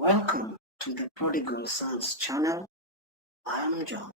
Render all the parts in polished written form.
Welcome to the Prodigal Sons channel. I am John.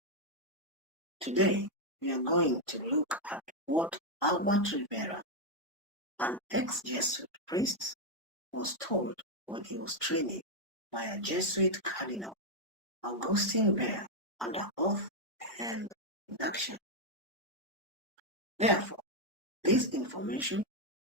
Today we are going to look at what Albert Rivera, an ex-Jesuit priest, was told when he was training by a Jesuit Cardinal, Augustine Bear, under oath and induction. Therefore, this information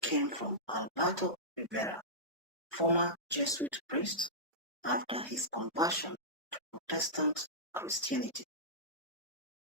came from Alberto Rivera, former Jesuit priest, after his conversion to Protestant Christianity.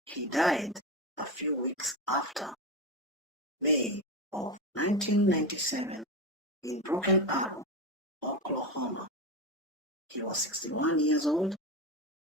He died a few weeks after May of 1997 in Broken Arrow, Oklahoma. He was 61 years old,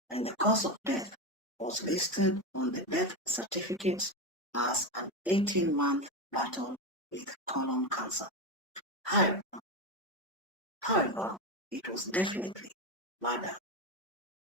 and the cause of death was listed on the death certificate as an 18-month battle with colon cancer. However, it was definitely murder.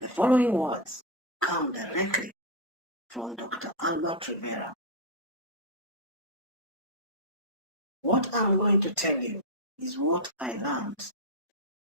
The following words come directly from Dr. Albert Rivera. What I'm going to tell you is what I learned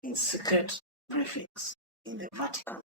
in secret briefings in the Vatican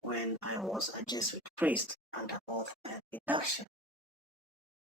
when I was a Jesuit priest under oath and induction.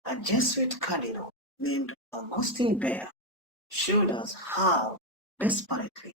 A Jesuit cardinal named Augustine Bear showed us how desperately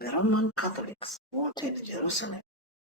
the Roman Catholics wanted Jerusalem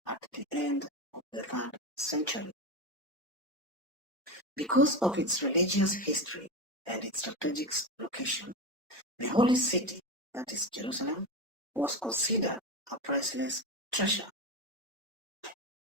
at the end of the 3rd century. Because of its religious history and its strategic location, the holy city, that is Jerusalem, was considered a priceless treasure.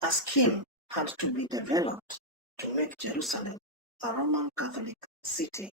A scheme had to be developed to make Jerusalem a Roman Catholic city.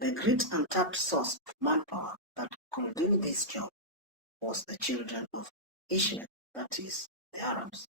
The great untapped source of manpower that could do this job was the children of Ishmael, that is, the Arabs.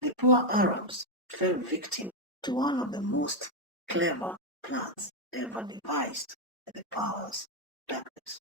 The poor Arabs fell victim to one of the most clever plans ever devised by the powers of darkness.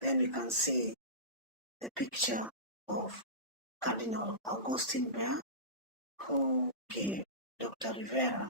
Then we can see the picture of Cardinal Augustine Bear, who gave Dr. Rivera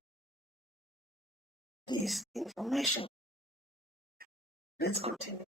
this information. Let's continue.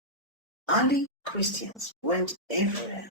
Early Christians went everywhere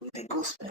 with the gospel,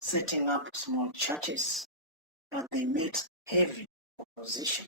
setting up small churches, but they met heavy opposition.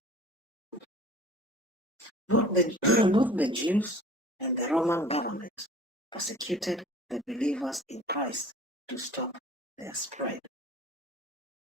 Both the Jews and the Roman government persecuted the believers in Christ to stop their spread.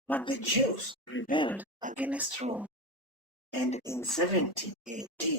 But the Jews rebelled against Rome, and in 70 AD,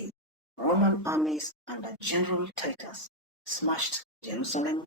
Roman armies under General Titus smashed Jerusalem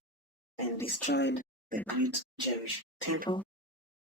and destroyed the great Jewish temple,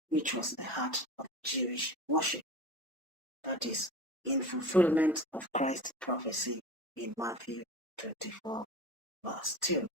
which was the heart of Jewish worship. That is, in fulfillment of Christ's prophecy in Matthew 24, verse 2.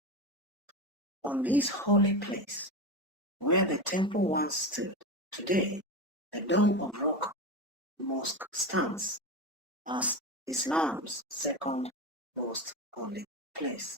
On this holy place, where the temple once stood, today the Dome of Rock Mosque stands as Islam's second most holy place.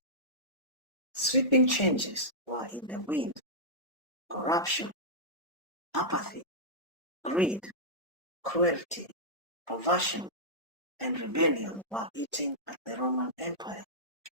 Sweeping changes were in the wind. Corruption, apathy, greed, cruelty, perversion, and rebellion were eating at the Roman Empire,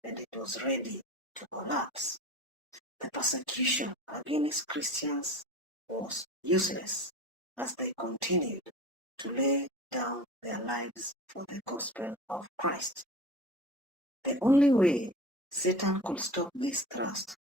and it was ready to collapse. The persecution against Christians was useless as they continued to lay down their lives for the gospel of Christ. The only way Satan could stop this thrust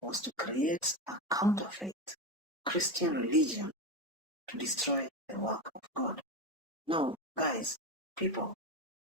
was to create a counterfeit Christian religion to destroy the work of God. Now, guys, people,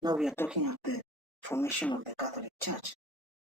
now we are talking of the formation of the Catholic Church.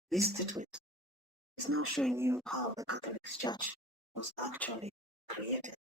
This statement is now showing you how the Catholic Church was actually created.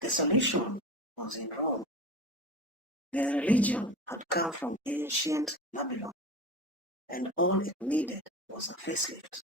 The solution was in Rome. The religion had come from ancient Babylon, and all it needed was a facelift.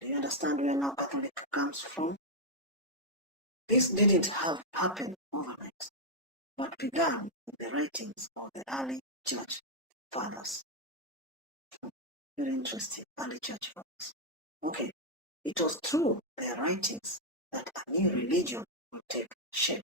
Do you understand where now Catholic comes from? This didn't have happened overnight, but began in the writings of the early church fathers. Very interesting, early church fathers. Okay, it was through their writings that a new religion would take shape.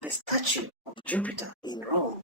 The statue of Jupiter in Rome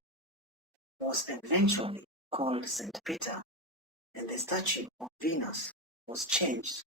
was eventually called St. Peter, and the statue of Venus was changed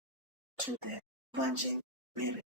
to the Virgin Mary. You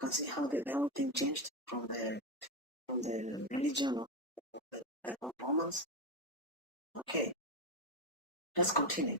can see how the whole thing changed from the religion of the Romans. Okay, let's continue.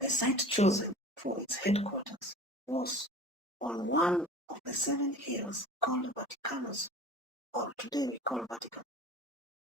The site chosen for its headquarters was on one of the 7 hills called Vaticanus, or today we call Vatican,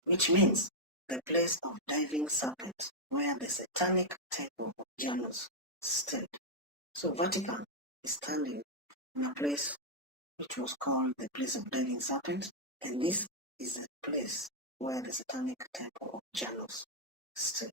which means the place of diving serpent, where the satanic temple of Janus stood. So Vatican is standing in a place which was called the place of diving serpent, and this is the place where the satanic temple of Janus stood.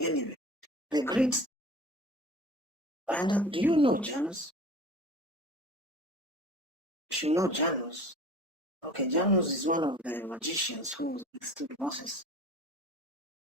Anyway, the Greeks, and do you know Janus? You should know Janus. Okay, Janus is one of the magicians who withstood Moses.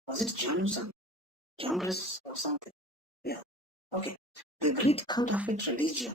Was it Janus and Jambres or something? Yeah. Okay. The Greek counterfeit religion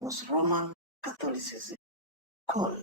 was Roman Catholicism, called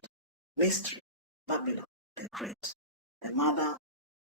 Mystery Babylon the Great, the mother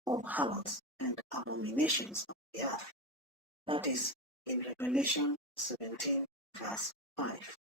of harlots and abominations of the earth. That is in Revelation 17, verse 5.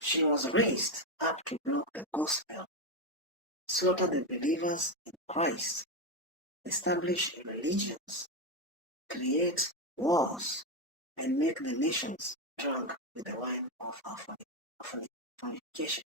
She was raised up to block the gospel, slaughter the believers in Christ, establish religions, create wars, and make the nations drunk with the wine of our fornication,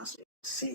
as we see.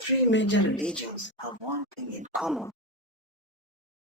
3 major religions have one thing in common.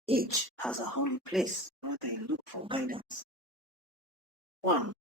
Each has a holy place where they look for guidance. 1.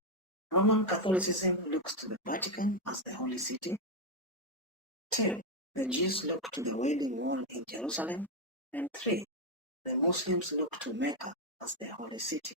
Roman Catholicism looks to the Vatican as the holy city. 2. The Jews look to the Wailing Wall in Jerusalem. And 3. The Muslims look to Mecca as the holy city.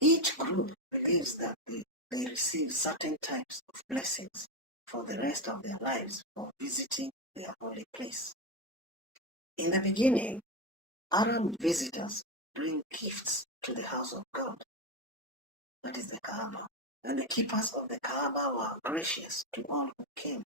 Each group believes that they receive certain types of blessings for the rest of their lives for visiting their holy place. In the beginning, Arab visitors bring gifts to the house of God, that is the Kaaba, and the keepers of the Kaaba were gracious to all who came.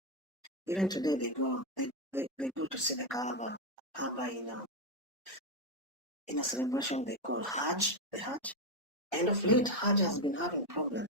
Even today they go to see the Kaaba in a celebration they call Hajj, the Hajj. And of late, Hajj has been having problems.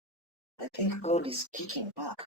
I think God is kicking back.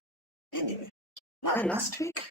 Anyway, last week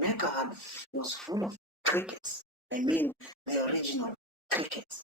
Mecca was full of crickets. I mean, the original crickets,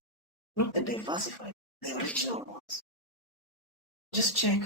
not the diversified, the original ones. Just check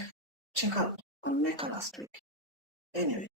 out on Mecca last week. Anyway,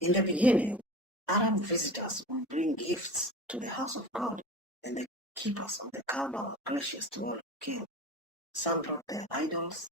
in the beginning, Arab visitors would bring gifts to the house of God, and the keepers of the Kaaba were gracious to all who came. Some brought their idols,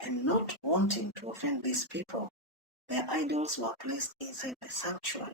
and not wanting to offend these people, their idols were placed inside the sanctuary.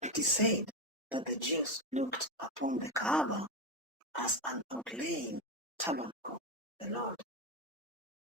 It is said that the Jews looked upon the Kaaba as an outlying tabernacle of the Lord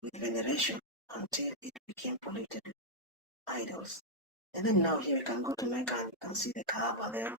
with veneration until it became polluted with idols. And then now here you can go to Mecca and you can see the Kaaba there.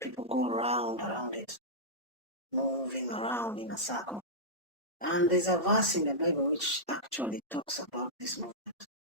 People go around it, moving around in a circle. And there's a verse in the Bible which actually talks about this movement.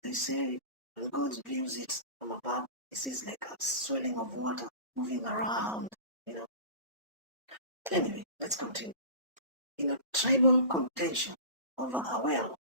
They say when God views it from above, it sees like a swelling of water moving around, Anyway, let's continue. In a tribal contention over a well,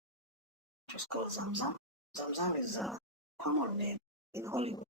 which was called Zamzam. Zamzam is a common name in Hollywood.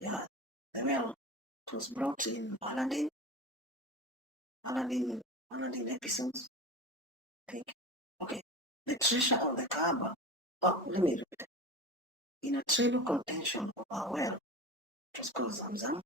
Yeah, the well was brought in Aladdin episodes, I think. Okay, the treasure of the Kaaba. Oh, let me repeat it. In a tribal contention over a well, which was called Zamzam,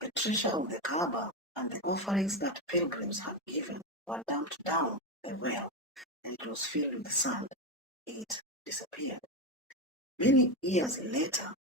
the treasure of the Kaaba and the offerings that pilgrims had given were dumped down the well, and it was filled with sand. It disappeared. Many years later,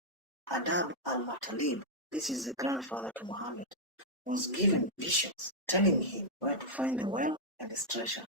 Adab al-Matalib, this is the grandfather to Muhammad, was given visions telling him where to find the well and its treasure.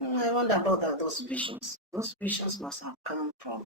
I wonder about those visions. Those visions must have come from,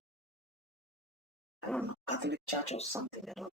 I don't know, Catholic Church or something. I don't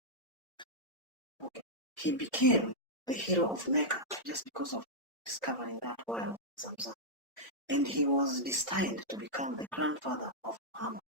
know. Okay. He became the hero of Mecca just because of discovering that well, Zamzam. And he was destined to become the grandfather of Muhammad.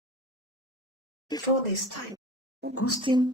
Before this time, Augustine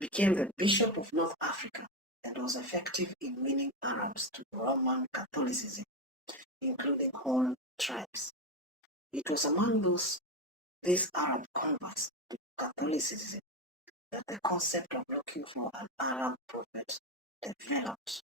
became the Bishop of North Africa and was effective in winning Arabs to Roman Catholicism, including whole tribes. It was among these Arab converts to Catholicism that the concept of looking for an Arab prophet developed.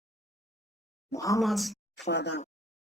Muhammad's father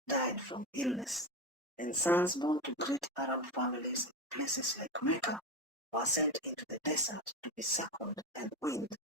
died from illness, and sons born to great Arab families in places like Mecca were sent into the desert to be suckled and weaned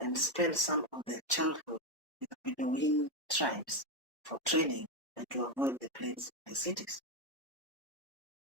and spend some of their childhood with Bedouin tribes for training and to avoid the plagues of the cities.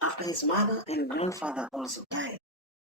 After his mother and grandfather also died,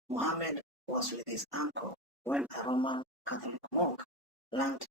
Muhammad was with his uncle when a Roman Catholic monk learned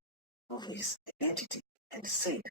of his identity and said,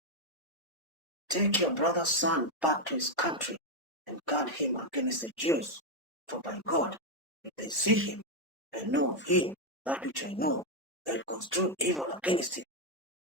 "Take your brother's son back to his country and guard him against the Jews, for by God, if they see him and know of him that which I know, they'll construe evil against him.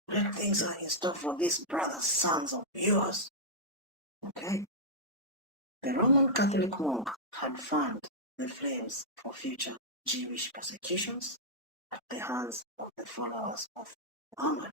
Great things are in store for these brothers' sons of yours." Okay? The Roman Catholic monk had fanned the flames for future Jewish persecutions at the hands of the followers of Muhammad.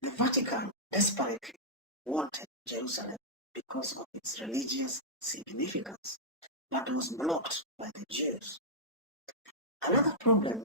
The Vatican desperately wanted Jerusalem because of its religious significance, but was blocked by the Jews. Another problem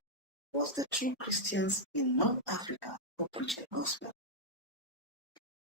was the true Christians in North Africa who preached the gospel.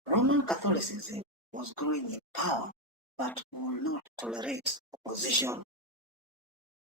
Roman Catholicism was growing in power, but would not tolerate opposition.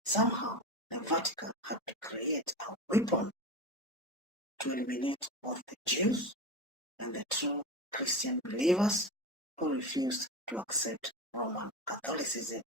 Somehow, the Vatican had to create a weapon to eliminate both the Jews and the true Christian believers who refused to accept Roman Catholicism.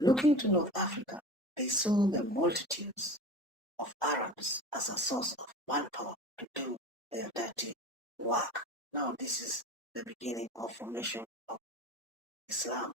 Looking to North Africa, they saw the multitudes of Arabs as a source of manpower to do their dirty work. Now this is the beginning of formation of Islam.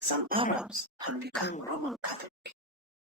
Some Arabs had become Roman Catholic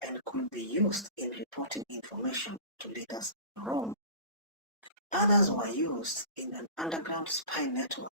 and could be used in reporting information to leaders in Rome. Others were used in an underground spy network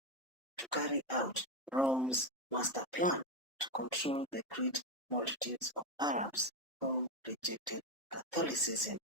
to carry out Rome's master plan to control the great multitudes of Arabs who rejected Catholicism.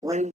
When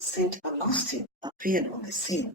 St. Augustine appeared on the scene,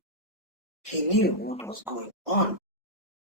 he knew what was going on.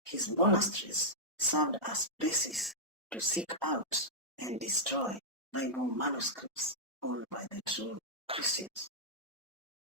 His monasteries served as bases to seek out and destroy Bible manuscripts owned by the true Christians.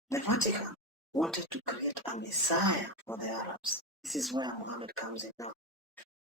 The Vatican wanted to create a Messiah for the Arabs. This is where Muhammad comes in now.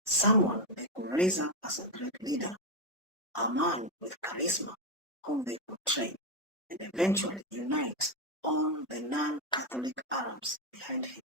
Someone they could raise up as a great leader, a man with charisma whom they could train and eventually unite all the non-Catholic Arabs behind him,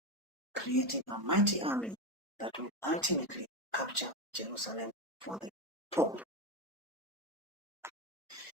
creating a mighty army that would ultimately capture Jerusalem for the Pope.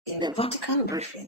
In the Vatican briefing,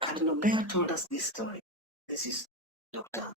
Cardinal Bell told us this story. This is Dr.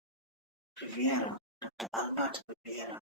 Rivera, Dr. Albert Rivera,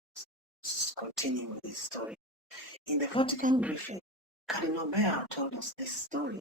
continuing with this story. In the Vatican briefing, Cardinal Bell told us this story.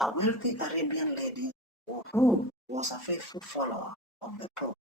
A wealthy Arabian lady who was a faithful follower of the Pope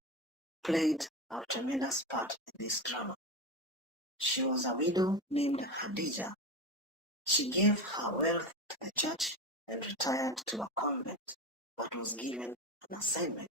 played a tremendous part in this drama. She was a widow named Hadija. She gave her wealth to the church and retired to a convent, but was given an assignment.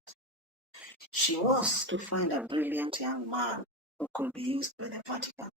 She was to find a brilliant young man who could be used by the Vatican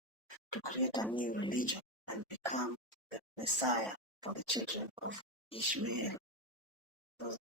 to create a new religion and become the Messiah for the children of Ishmael.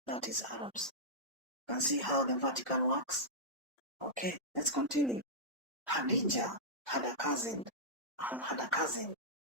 That is Arabs. You can see how the Vatican works? Okay, let's continue. Hadija had a cousin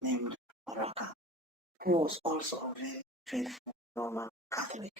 named Baraka, who was also a very faithful Roman Catholic.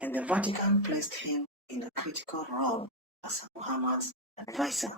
And the Vatican placed him in a critical role as Muhammad's advisor.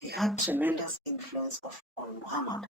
He had tremendous influence on Muhammad.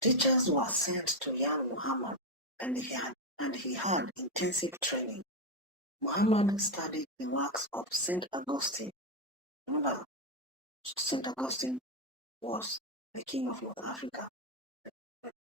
Teachers were sent to young Muhammad, and he had intensive training. Muhammad studied the works of St. Augustine. Remember, St. Augustine was the king of North Africa,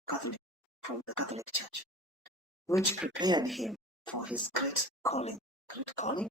Catholic, from the Catholic Church, which prepared him for his great calling. Great calling?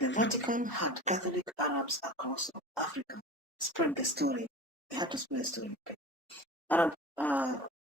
The Vatican had Catholic Arabs across North Africa spread the story. They had to spread the story. Okay.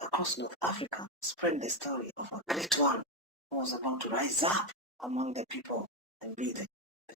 across North Africa spread the story of a great one who was about to rise up among the people and be the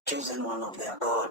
chosen one of their God.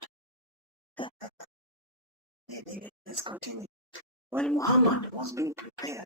Let's continue. When Muhammad was being prepared,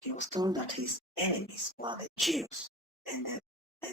he was told that his enemies were the Jews and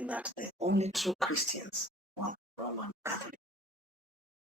that the only true Christians were Roman Catholics.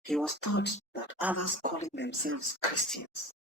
He was taught that others calling themselves Christians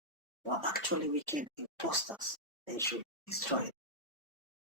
were actually wicked impostors and should be destroyed.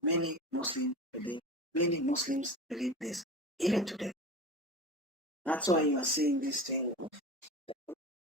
Many Muslims believe this even today. That's why you are seeing this thing of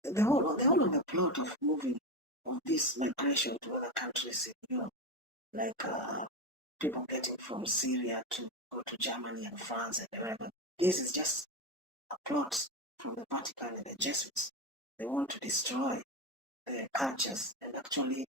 the whole of the plot of moving of this migration to other countries in Europe, like people getting from Syria to go to Germany and France and wherever. This is just a plot from the Vatican and the Jesuits. They want to destroy the cultures, and actually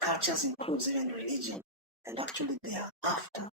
cultures includes even religion, and actually they are after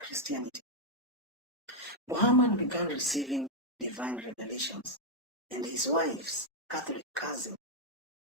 Christianity. Muhammad began receiving divine revelations, and his wife's Catholic cousin,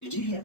did you hear?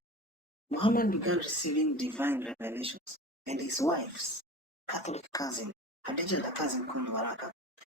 Muhammad began receiving divine revelations, and his wife's Catholic cousin, Hadija, the cousin called Waraka,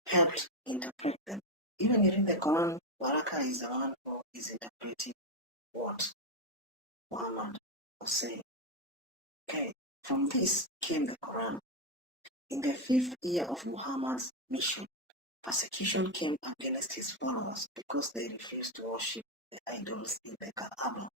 helped interpret them. Even if in the Quran, Waraka is the one who is interpreting what Muhammad was saying. Okay, from this came the Quran. In the 5th year of Muhammad's mission, persecution came against his followers because they refused to worship the idols in the Kaaba.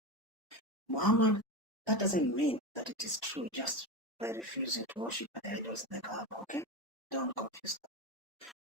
Muhammad, that doesn't mean that it is true just by refusing to worship the idols in the Kaaba, okay? Don't confuse them.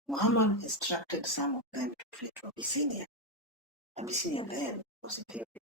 Muhammad instructed some of them to flee to Abyssinia. Abyssinia then was Ethiopia,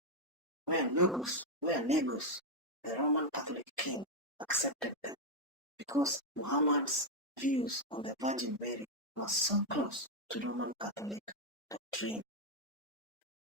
where Negus, the Roman Catholic king, accepted them because Muhammad's views on the Virgin Mary were so close to Roman Catholic doctrine.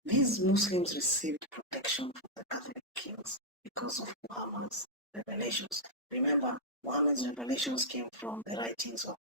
These Muslims received protection from the Catholic kings because of Muhammad's revelations. Remember, Muhammad's revelations came from the writings of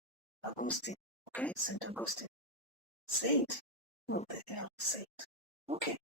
Augustine, okay? St. Augustine. Saint? What the hell, saint? Okay.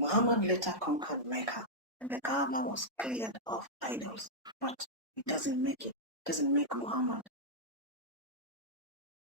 Muhammad later conquered Mecca, and the Kaaba was cleared of idols, but it doesn't make Muhammad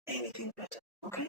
anything better, okay?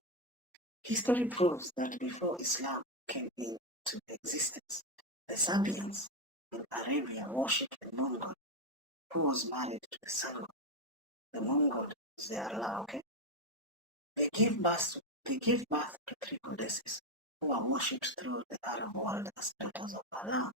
History proves that before Islam came into existence, the Sabians in Arabia worshipped the moon god, who was married to the sun god. The moon god is their Allah, okay? They gave birth to 3 goddesses, who are worshipped throughout the Arab world as daughters of Allah.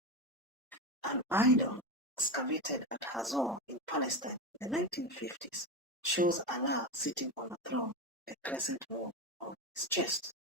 An idol excavated at Hazor in Palestine in the 1950s shows Allah sitting on a throne, a crescent moon on his chest.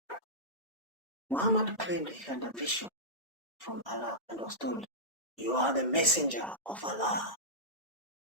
Muhammad claimed he had a vision from Allah and was told, "You are the messenger of Allah."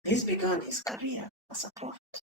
This began his career as a prophet,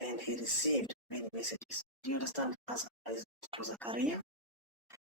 and he received many messages. Do you understand? It was a career.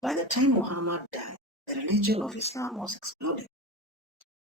By the time Muhammad died, the religion of Islam was exploding.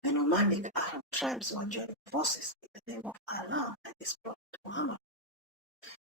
The nomadic Arab tribes were joining forces in the name of Allah and his prophet Muhammad.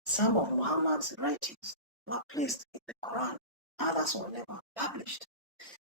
Some of Muhammad's writings were placed in the Quran, others were never published.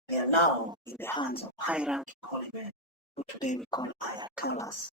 They are now in the hands of high-ranking holy men, who today we call Ayatollahs,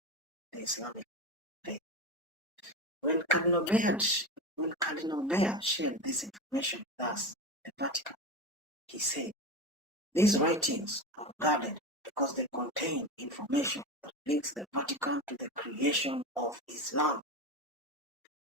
the Islamic faith. When Cardinal Bayer shared this information with us, the Vatican, he said, "These writings are guarded because they contain information that links the Vatican to the creation of Islam.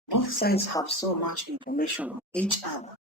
Both sides have so much information on each other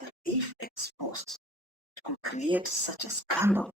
that if exposed, it could create such a scandal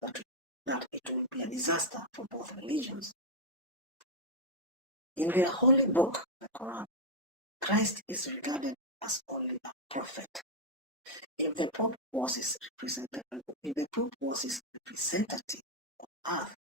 that it will be a disaster for both religions." In their holy book, the Quran, Christ is regarded as only a prophet. If the Pope was his representative on earth,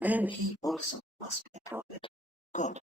then he also must be a prophet of God.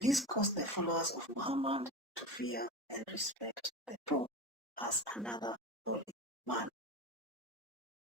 This caused the followers of Muhammad to fear and respect the Pope as another holy man.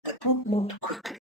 The Pope moved quickly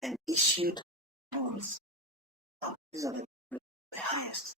and issued bulls. These are the highest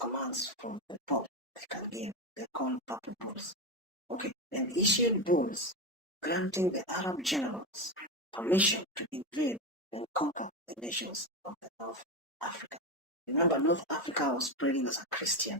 commands from the Pope they can give. They're called papal bulls. Okay, and issued bulls granting the Arab generals permission to invade and conquer the nations of the North Africa. Remember, North Africa was spreading as a Christian.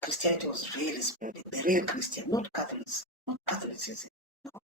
Christianity was really spreading. The real Christian, not Catholics, not Catholicism. No.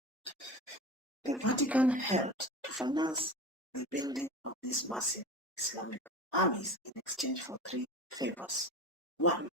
The Vatican helped to finance the building of these massive Islamic armies in exchange for 3 favors. 1.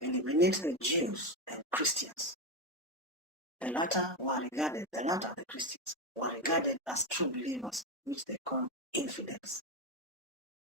Eliminate the Jews and Christians. The latter, the Christians, were regarded as true believers, which they call infidels.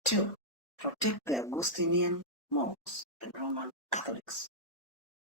2. Protect the Augustinian monks and Roman Catholics.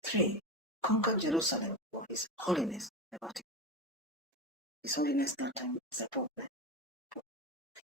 3. Conquer Jerusalem for His Holiness the Vatican. His Holiness that time is a Pope.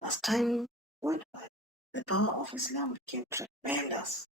As time went by, the power of Islam became tremendous.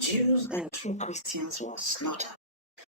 Jews and true Christians were slaughtered,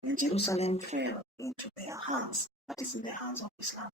and Jerusalem fell into their hands, that is, in the hands of Islam.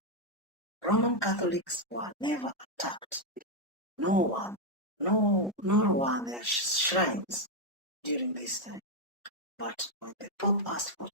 Roman Catholics were never attacked. Nor were their shrines during this time. But when the Pope asked for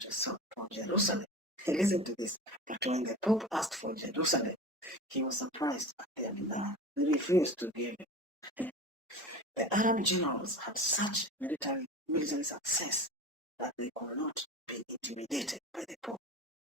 Jerusalem, listen to this, but when the Pope asked for Jerusalem, he was surprised at their demand. They refused to give it. The Arab generals had such military success that they could not be intimidated by the Pope.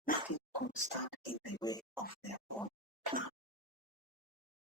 Nothing could stand in the way of their own plan.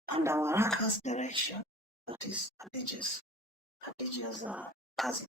Under Waraka's direction, that is Khadija's cousin,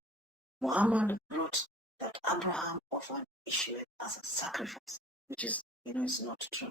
Muhammad wrote that Abraham offered Ishmael as a sacrifice, which is, it's not true.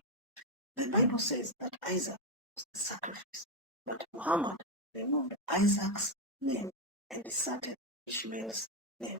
The Bible says that Isaac was the sacrifice, but Muhammad removed Isaac's name and inserted Ishmael's name.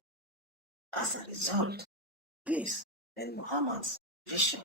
As a result, this and Muhammad's vision,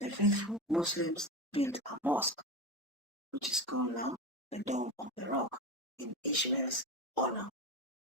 the faithful Muslims built a mosque, which is called now the Dome of the Rock, in Ishmael's honor,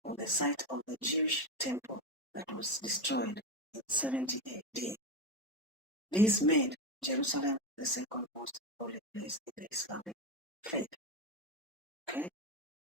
on the site of the Jewish temple that was destroyed in 70 AD. This made Jerusalem the second most holy place in the Islamic faith. Okay?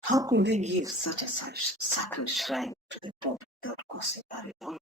How could they give such a sacred shrine to the Pope without causing a revolt?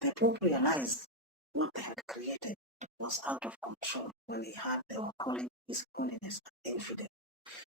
The Pope realized what they had created was out of control when he heard they were calling His Holiness an infidel.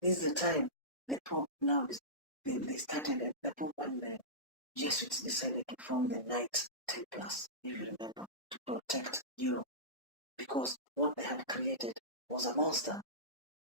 This is the time the Pope now they started, the Pope and the Jesuits decided to form the Knights Templars, if you remember, to protect Europe, because what they had created was a monster.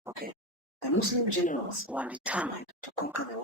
Okay, the Muslim generals were determined to conquer the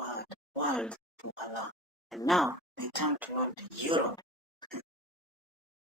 world through Allah, and now they turned toward Europe.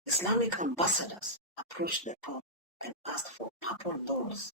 Islamic ambassadors approached the Pope and asked for papal laws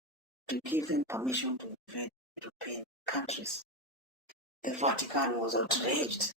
to give them permission to invade European countries. The Vatican was outraged.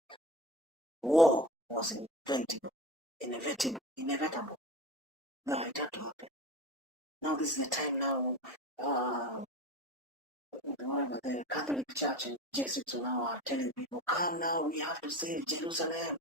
War was inevitable. The later to happen. Now this is the time now. The Catholic Church and Jesuits now are telling people, "Come now, we have to save Jerusalem.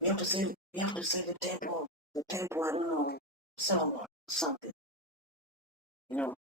We have to save the temple. The temple, I don't know, Solomon, something.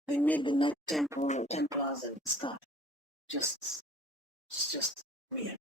They made the Knight Templars and stuff. It's just weird.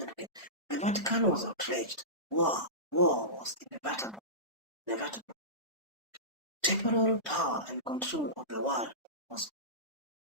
Okay. The Vatican was outraged. War was inevitable. Temporal power and control of the world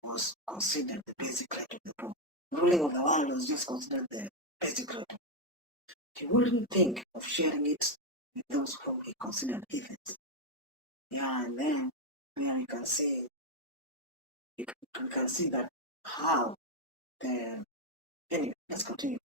was considered the basic right of the Pope. Ruling of the world was just considered the basic right. He wouldn't think of sharing it with those whom he considered heathens. Yeah, and then you can see that how anyway, let's continue.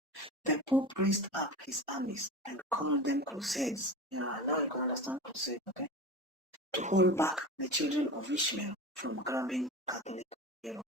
The Pope raised up his armies and called them crusades. Yeah, now you can understand crusade, okay? To hold back the children of Ishmael from grabbing Catholic Europe.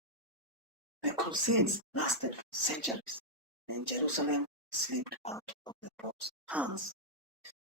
The crusades lasted for centuries, and Jerusalem slipped out of the Pope's hands.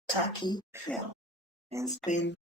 Turkey fell, and Spain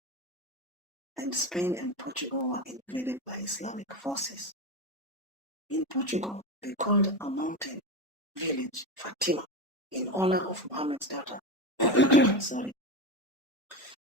and Portugal were invaded by Islamic forces. In Portugal, they called a mountain village Fatima in honor of Muhammad's daughter. Sorry.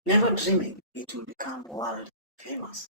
Never dreaming it will become world famous.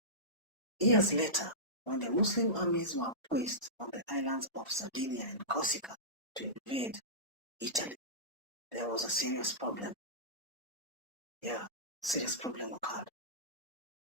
Years later, when the Muslim armies were placed on the islands of Sardinia and Corsica to invade Italy, there was a serious problem. Yeah, serious problem occurred.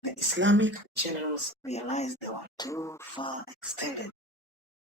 The Islamic generals realized they were too far extended.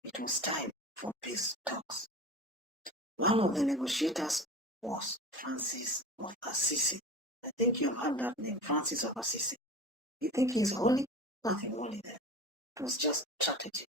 It was time for peace talks. One of the negotiators was Francis of Assisi. I think you have heard that name, Francis of Assisi. You think he's holy? Nothing holy there. It was just strategy.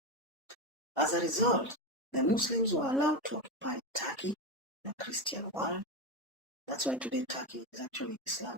As a result, the Muslims were allowed to occupy Turkey, the Christian world. That's why today Turkey is actually Islam.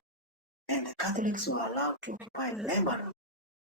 And the Catholics were allowed to occupy Lebanon,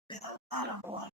the Arab world.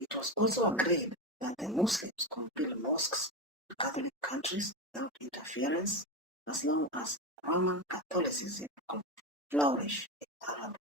It was also agreed that the Muslims could build mosques in Catholic countries without interference, as long as Roman Catholicism could flourish in Arab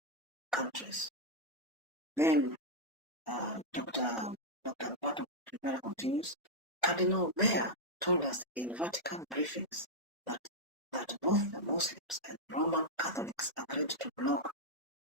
countries. Then Dr. Alberto Rivera continues, Cardinal Bear told us in Vatican briefings that both the Muslims and Roman Catholics agreed to block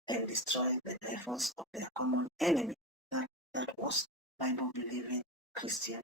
and destroy the efforts of their common enemy, that was Bible-believing Christian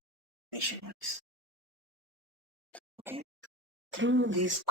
missionaries. Okay? Through these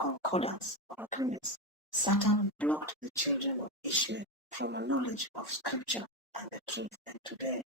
concordance or agreements, Satan blocked the children of Israel from a knowledge of Scripture and the truth. And today,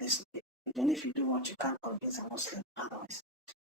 even if you do what you can't convince a Muslim otherwise.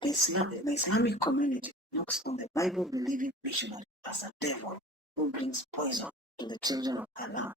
The Islamic community looks on the Bible-believing missionary as a devil who brings poison to the children of Allah.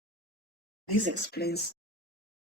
This explains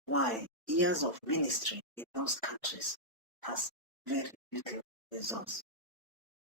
why years of ministry in those countries has very little results.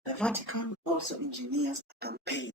The Vatican also engineers a campaign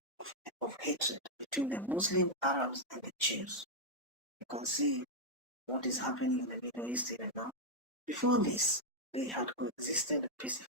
of hatred between the Muslim Arabs and the Jews. You can see what is happening in the Middle East even now. Before this, they had coexisted peacefully.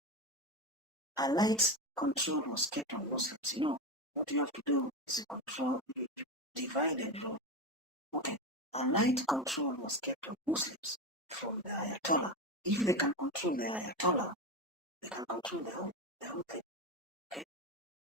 A light control was kept on Muslims. You know, what you have to do is control, divide and rule. Okay, a light control was kept on Muslims from the Ayatollah. If they can control the Ayatollah, they can control the whole thing. Okay,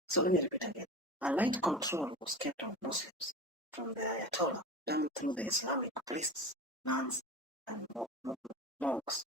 so let me repeat again. A light control was kept on Muslims from the Ayatollah, done through the Islamic priests, nuns, and monks.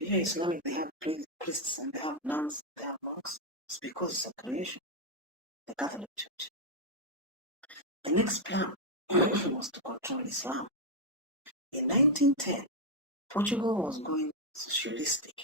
Yeah, Islamic, they have priests and they have nuns, they have monks. It's because it's a creation, the Catholic Church. The next plan was to control Islam. In 1910, Portugal was going socialistic.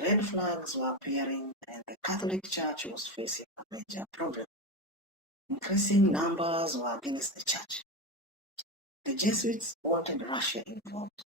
Red flags were appearing and the Catholic Church was facing a major problem. Increasing numbers were against the church. The Jesuits wanted Russia involved,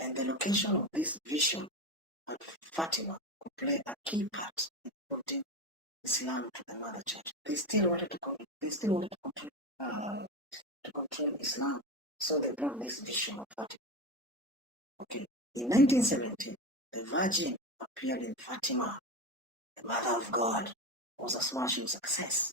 and the location of this vision at Fatima could play a key part in putting Islam to the mother church. They still wanted to control Islam, so they brought this vision of Fatima. Okay, in 1970, the Virgin appeared in Fatima, the Mother of God, was a smashing success,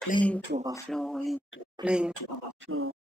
playing to overflow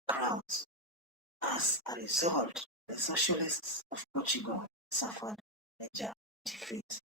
crowds. As a result, the socialists of Portugal suffered major defeat.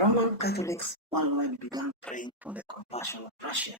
Roman Catholics worldwide began praying for the compassion of Russia,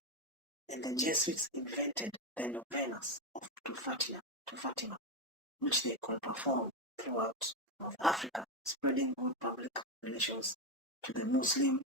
and the Jesuits invented the novenas to Fatima, which they could perform throughout North Africa, spreading good public relations to the Muslim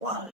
world.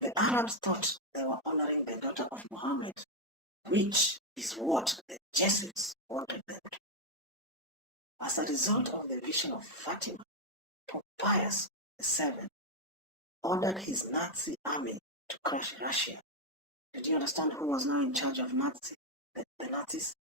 The Arabs thought they were honoring the daughter of Muhammad, which is what the Jesuits wanted them to. As a result of the vision of Fatima, Pope Pius VII ordered his Nazi army to crush Russia. Did you understand who was now in charge of the Nazis?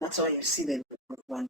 That's why you see that when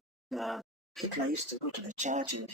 Hitler used to go to the church and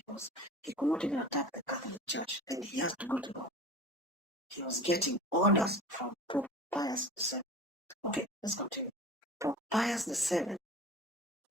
he could not even attack the Catholic Church, and he has to go to Rome. He was getting orders from Pope Pius VII. Okay, let's continue. Pope Pius VII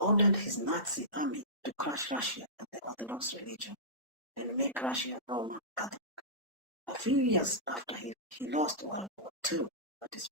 ordered his Nazi army to crush Russia and the Orthodox religion and make Russia Roman Catholic. A few years after he lost World War II, that is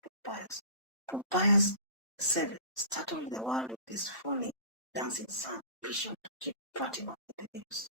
Pope Pius VII startled the world with this funny dancing sun vision to keep Fatima in the news.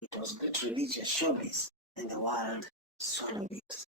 It was great religious showbiz, and the world swallowed it.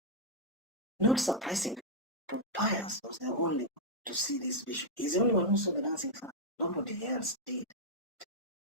Not surprisingly, Pope Pius was the only one to see this vision. He's the only one who saw the dancing sun. Nobody else did.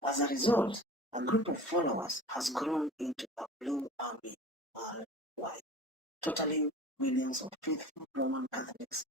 As a result, a group of followers has grown into a blue army worldwide, totaling millions of faithful Roman Catholics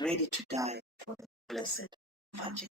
ready to die for the Blessed Virgin.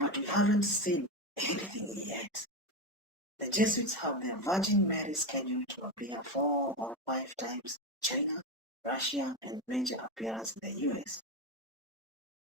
But we haven't seen anything yet. The Jesuits have their Virgin Mary scheduled to appear 4 or 5 times in China, Russia, and major appearance in the US.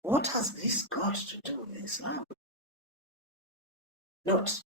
What has this got to do with Islam? Note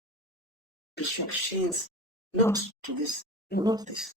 Bishop Sheen's note to this. Note this.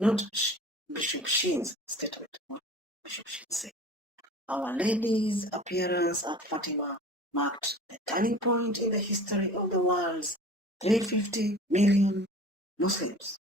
Note Bishop Sheen's statement. What Bishop Sheen said. Our Lady's appearance at Fatima marked a turning point in the history of the world's 350 million Muslims.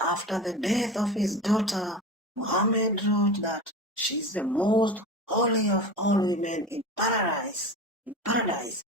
After the death of his daughter, Muhammad wrote that she is the most holy of all women in paradise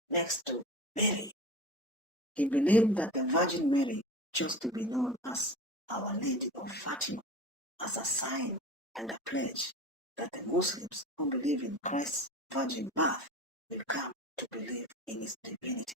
next to Mary. He believed that the Virgin Mary chose to be known as Our Lady of Fatima as a sign and a pledge that the Muslims who believe in Christ's virgin birth will come to believe in his divinity.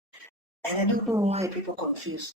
And I don't know why people confuse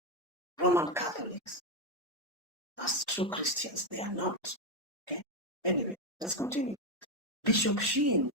Roman Catholics as true Christians. They are not. Okay. Anyway, let's continue. Bishop Sheen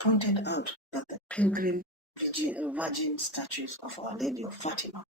pointed out that the pilgrim virgin statues of Our Lady of Fatima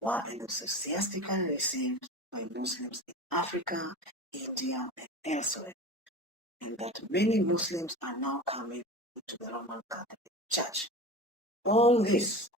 were enthusiastically received by Muslims in Africa, India, and elsewhere, and that many Muslims are now coming to the Roman Catholic Church. All this,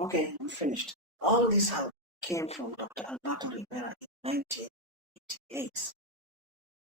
okay, I'm finished. All this help came from Dr. Alberto Rivera in 1988.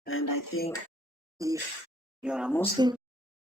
And I think if you're a Muslim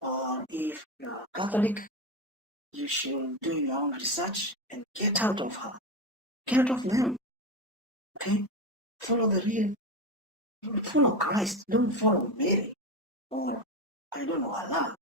or if you're a Catholic, you should do your own research and get out of her. Get out of them. Okay? Follow the real, follow Christ. Don't follow Mary or, I don't know, Allah.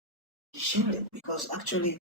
You shouldn't, because actually,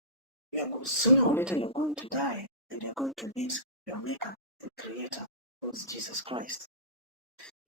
sooner or later you're going to die and you're going to meet your Maker and Creator, who's Jesus Christ.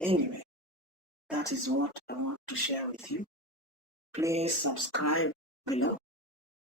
Anyway, that is what I want to share with you. Please subscribe below,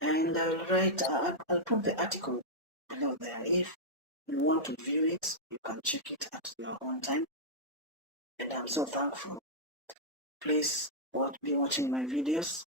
and I'll put the article below there. If you want to view it, you can check it at your own time. And I'm so thankful. Please be watching my videos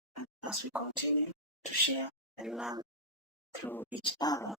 as we continue to share and learn through each other.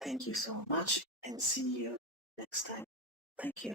Thank you so much, and see you next time. Thank you.